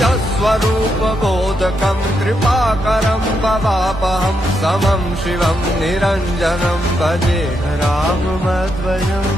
निजस्वरूपबोधकं कृपाकरं भवापहं समं शिवं निरञ्जनं भजे राममद्वयम्।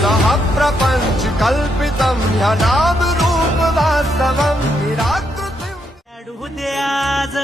सह प्रपंच कल्पितं ह्यनाम रूप वास्तवं निराकृतिम्। अडू दे आज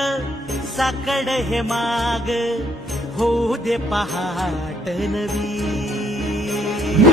साकड हे माग होऊ दे पहाट नवी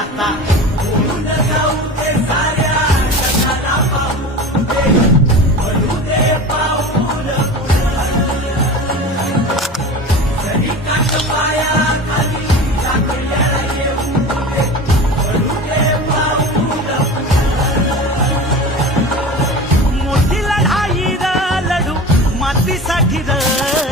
आता होऊन जाऊ दे साऱ्या जगाला पाहू दे पडू दे पाव